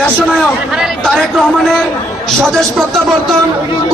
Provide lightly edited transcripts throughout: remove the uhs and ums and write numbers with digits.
দেশনায়ক তারেক রহমানের স্বদেশ প্রত্যাবর্তন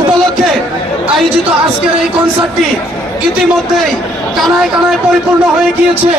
উপলক্ষে আয়োজিত আজকের এই কনসার্টটি ইতিমধ্যেই কানায় কানায় পরিপূর্ণ হয়ে গিয়েছে।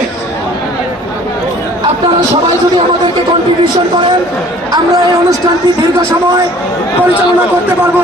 আপনারা সবাই যদি আমাদেরকে কন্ট্রিবিউশন করেন, আমরা এই অনুষ্ঠানটি দীর্ঘ সময় পরিচালনা করতে পারবো।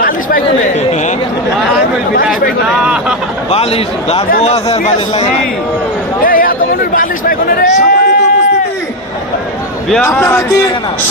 বালিশ পাইকনে রে। আপনারা কি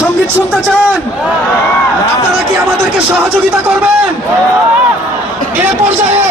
সঙ্গীত শুনতে চান? আপনারা কি আমাদেরকে সহযোগিতা করবেন? এ পর্যায়ে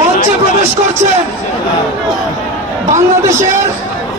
মঞ্চে প্রবেশ করছেন বাংলাদেশের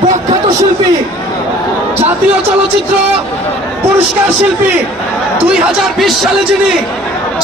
প্রখ্যাত শিল্পী, জাতীয় চলচ্চিত্র পুরস্কার শিল্পী, 2020 সালে যিনি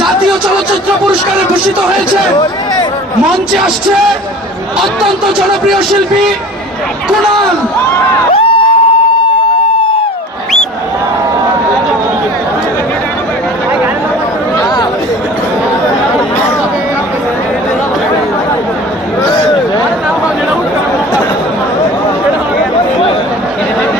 জাতীয় চলচ্চিত্র পুরস্কারে ভূষিত হয়েছে। মঞ্চে আসছে অত্যন্ত জনপ্রিয় শিল্পী